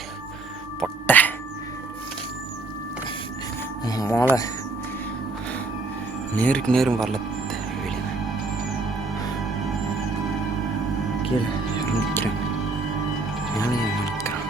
பொட்டை மாலை நேருக்கு நேரும் வரல. வெளியே கீழே யாரும் நிற்கிறேன். மேலே நிற்கிறான்.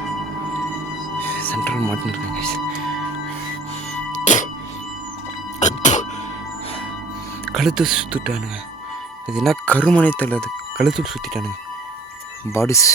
சென்ட்ரல் மாட்டின்னு இருக்கேன் கைஸ். கழுத்து சுற்றிட்டானுங்க. இது என்ன கருமனை தெரியல. அது கழுத்து சுற்றிட்டானுங்க. பாடிஸ்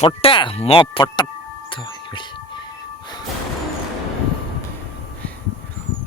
பொட்டை பொட்டை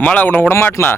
மழை உன்னை விடமாட்டேனா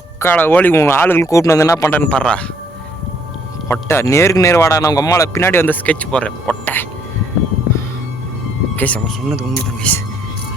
ஒக்கால ஓலி உன் ஆளுகள் கூப்பிட்டு வந்து என்ன பண்ணுறேன்னு பாடுறா. பொட்டை நேருக்கு நேர் வாடா. நான் உங்கள் அம்மாவை பின்னாடி வந்து ஸ்கெட்ச் போடுறேன். பொட்டை கேஸ் அவன் சொன்னது உண்மைதான் கேஸ்.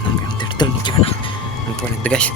நம்ம அந்த இடத்துல நிற்க வேணாம். இப்போ இந்த கேஸ்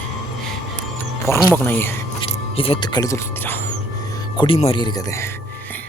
புறம்போக்கணும். இது வந்து கழுத்தில் சுற்றிட்டான். கொடி மாதிரி இருக்குது.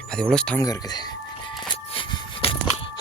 அது எவ்வளோ ஸ்ட்ராங்காக இருக்குது.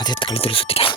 அதை கழுத்தில் சுற்றிட்டான்.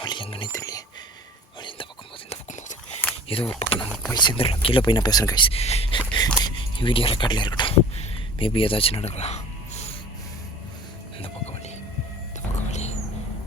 வழி எங்கன்னே தெரியல. வழி இந்த பக்கம் போகுது, இந்த பக்கம் போகுது. ஏதோ ஒரு பக்கம் நம்ம போய் சேர்ந்துடலாம். கீழே போய் நான் பேசுகிறேன் கைஸ். வீடியோ ரெக்கார்டில் இருக்கட்டும். மேபி ஏதாச்சும் நடக்கலாம். இந்த பக்கம் வழி, இந்த பக்கம் வழி,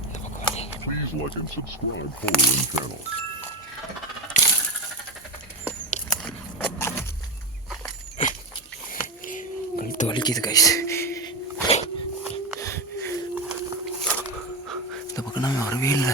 இந்த பக்கம் வழி. Like and subscribe following channel. கழுத்து வலிக்குது கைஸ். இந்த பக்கம் நான் வரவே இல்லை.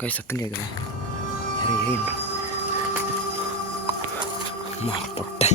கைஸ் சத்தம் கேட்குது. யாரும் ஏன்ற அம்மா பொட்டை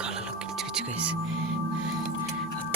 காலெல்லாம் கிடிச்சு கிச்சு கைஸ்.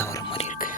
தவற மாதிரி இருக்கு.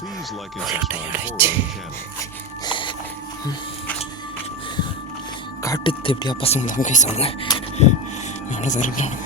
Please like and subscribe following channel. காட்டு எப்படியா பசங்க தான் கைஸ் அவங்க மேலே தான் இருக்கிறாங்க.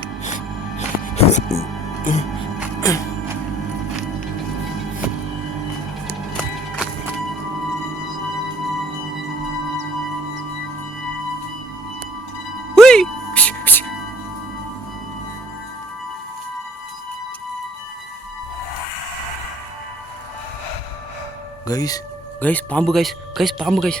கைஸ் கைஸ் பாம்பு கைஸ். கைஸ் பாம்பு கைஸ்.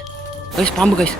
கைஸ் பாம்பு கைஸ்.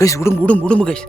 கைஸ் உடம்பு உடம்பு உடம்பு கைஸ்.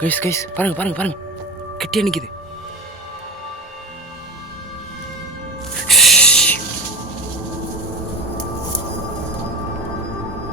கைஸ் கைஸ் பாருங்க பாருங்க பாருங்க கெட்டியா நிற்கிது.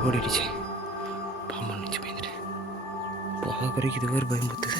ஓடிடுச்சு. பாம்பு நினச்சி பயந்துட்டு போக வரைக்கும் இது வேறு பயம்புத்துது.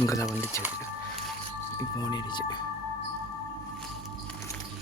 இங்கே தான் வந்துச்சு. இப்போ ஓடிடுச்சு.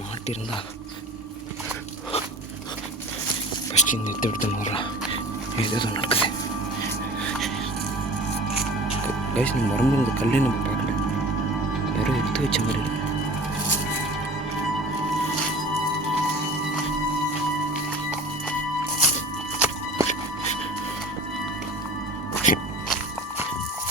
மாட்டிருந்தா ஃபஸ்ட்டு இந்த எடுத்து வர்றான். ஏதோ நடக்குது கைஸ். நம்ம வரும்போது இந்த கல்லே நம்ம பார்க்கல, யாரோ எடுத்து வச்ச மாதிரி இருக்கு.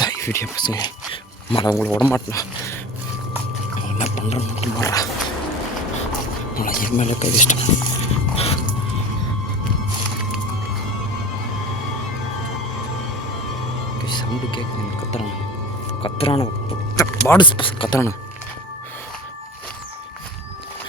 தாய் வீடியோ பசங்க மழை உங்களை விடமாட்டலாம். என்ன பண்ணுறேன்னு மட்டும் மாறா மழை என் மேலே கை இஷ்டம். சவுண்டு கேட்குறேன். கத்துறான பாடு கத்துறான.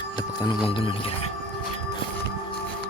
இந்த பக்கம் நம்ம வந்து நினைக்கிறேன்.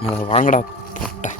அதை வாங்கடா போட்ட.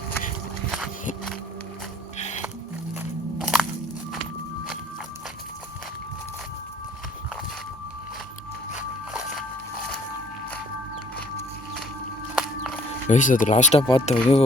வயசு அது லாஸ்ட்டாக பார்த்தோம். ஐயோ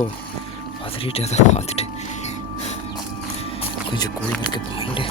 பதறிட்டு அதை பார்த்துட்டு கொஞ்சம் கூலிங் இருக்குது இப்போ மைண்டு.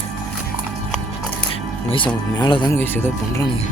வயசு அவனுக்கு மேலே தான் வயசு ஏதோ பண்ணுறானுங்க.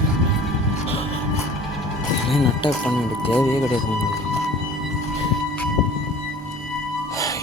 என்ன அட்டாக் பண்ண வேண்டிய தேவையே கிடையாது நம்மளுக்கு.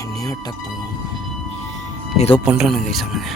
என்னையும் அட்டாக் பண்ணோம் ஏதோ பண்ணுறானுங்க வயசு அவனுங்க.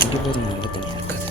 கண்டிப்பாக நல்ல தண்ணியாக இருக்காது.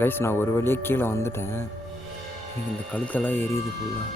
கைஸ் நான் ஒரு வழியே கீழே வந்துட்டேன். எனக்கு இந்த கழுத்தெல்லாம் எரியுது ஃபுல்லாக.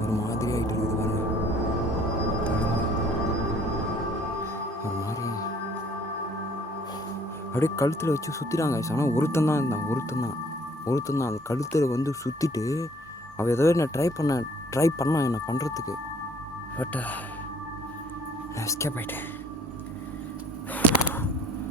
ஒரு மாதிரி ஆகிட்டு இருக்குது பாருங்க. ஒரு மாதிரி அப்படியே கழுத்தில் வச்சு சுற்றிட்டாங்க கைஸ். ஆனால் ஒருத்தன் தான் இருந்தான். ஒருத்தன் தான் அந்த கழுத்தில் வந்து சுற்றிட்டு அவள் ஏதோ என்ன ட்ரை பண்ணான் என்ன பண்ணுறதுக்கு. பட் நான் எஸ்கேப் ஆகிட்டேன்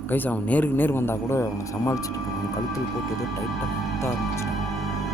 கைஸ். அவன் நேருக்கு நேர் வந்தால் கூட அவனை சமாளிச்சுட்டு இருக்கான். அவன் கழுத்தில் போட்டு ஏதோ டைட்டாக குத்த ஆரம்பிச்சிட்டான்.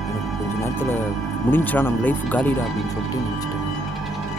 எனக்கு கொஞ்சம் நேரத்தில் முடிஞ்சிடா நம்ம லைஃப் காலிடா அப்படின்னு சொல்லிட்டு நினச்சிட்டேன்.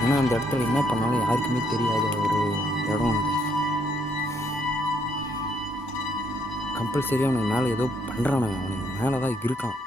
ஏன்னா அந்த இடத்துல என்ன பண்ணாலும் யாருக்குமே தெரியாத ஒரு இடம் அது. கம்பல்சரியாக அவனுக்கு மேலே ஏதோ பண்ணுறானு. அவனுக்கு மேலே தான் இருக்கான்.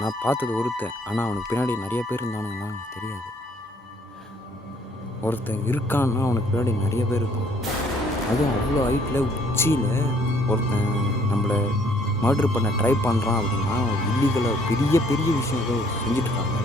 நான் பார்த்தது ஒருத்தன். ஆனால் அவனுக்கு பின்னாடி நிறைய பேர் இருந்தானுங்கன்னா எனக்கு தெரியாது. ஒருத்தன் இருக்கான்னா அவனுக்கு பின்னாடி நிறைய பேர் இருப்பான். அதுவும் அவ்வளோ ஹைட்டில் உச்சியில் ஒருத்தன் நம்மளை மர்டர் பண்ண ட்ரை பண்ணுறான் அப்படின்னா இல்லீகலாக பெரிய பெரிய விஷயம் ஏதோ செஞ்சிட்ருக்காங்க.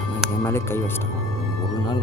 ஆனால் என் மேலே கை வச்சிட்டான். ஒரு நாள்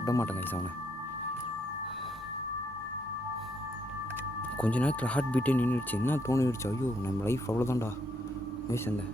விட மாட்டேன் கைஸ் அவனை. கொஞ்ச நேரத்தில் ஹார்ட் பீட்டே நின்றுடுச்சு. என்ன தோணிடுச்சு, ஐயோ நம்ம லைஃப் அவ்வளோதான்டா வயசு. அந்த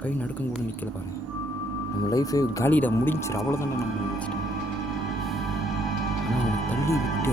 கை நடுக்கம் கூட நிற்கல பாருங்க. நம்ம லைஃபே காலிடா முடிஞ்சிரு அவ்வளோதான்டா நம்ம நினச்சிட்டேன். ஆனால் அவனை தள்ளி விட்டு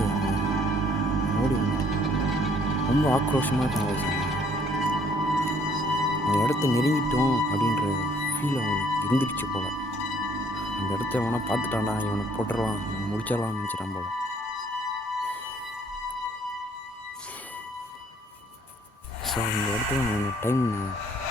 ஓடி ரொம்ப ஆக்ரோஷமாக இருக்கான் வயசு. அவன் இடத்த நெருங்கிட்டோம் அப்படின்ற ஃபீல் அவனுக்கு இருந்துடுச்சு போல். அந்த இடத்த அவனை பார்த்துட்டான்டா, இவனை போட்டுடலாம், முடிச்சிடலாம்னு நினச்சிட்டான் போல். ஸோ இந்த இடத்துல நான் டைம்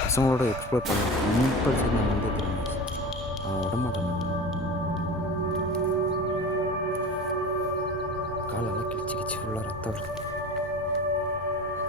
பசங்களோட எக்ஸ்ப்ளோர் பண்ணேன். கம்பல்சரி நான் வந்து அவன் விடமாட்டேன். காலெல்லாம் கிழிச்சு ஃபுல்லாக ரத்தம் வருது.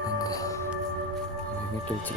அங்கே கிழிச்சு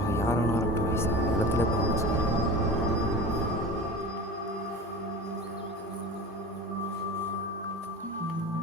அவன் யாரானா இருக்கட்டும் வயசு இடத்துல போவான்.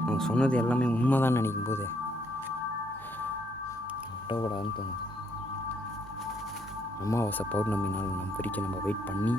அவன் சொன்னது எல்லாமே உண்மைதான் நினைக்கும் போது விடக்கூடாதுன்னு தோணும். அமாவாசை பௌர்ணமி நாள் நம்ம வரைக்கும் நம்ம வெயிட் பண்ணி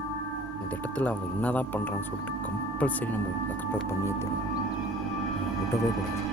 இந்த இடத்துல அவன் என்ன தான் பண்ணுறான்னு சொல்லிட்டு கம்பல்சரி நம்ம எக்ஸ்ப்ளோர் பண்ணியே தரும். விடவே கூடாது.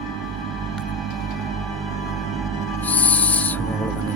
ஸோ அவ்வளோதான்.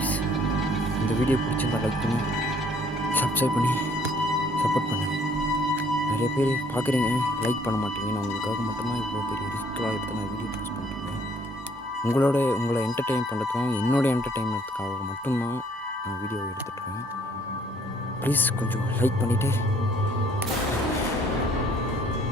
இந்த வீடியோ பிடிச்சிருந்தா லைக் பண்ணி சப்ஸ்கிரைப் பண்ணி சப்போர்ட் பண்ணுங்கள். நிறைய பேர் பார்க்குறீங்க, லைக் பண்ண மாட்டீங்க. நான் உங்களுக்காக மட்டும்தான் இவ்வளோ பெரிய ரிஸ்க்கெலாம் எடுத்து நான் வீடியோ போஸ்ட் பண்ணுறேன். உங்களை என்டர்டெயின் பண்ணுறதுக்காக என்னோடய என்டர்டெயின்மெண்ட்டுக்காக மட்டும்தான் நான் வீடியோ எடுத்துகிட்ருக்கேன். ப்ளீஸ் கொஞ்சம் லைக் பண்ணிவிட்டு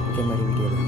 இதே மாதிரி வீடியோவில்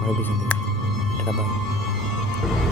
மறுபடியும் சந்திக்கிறேன். டாடா பாய்.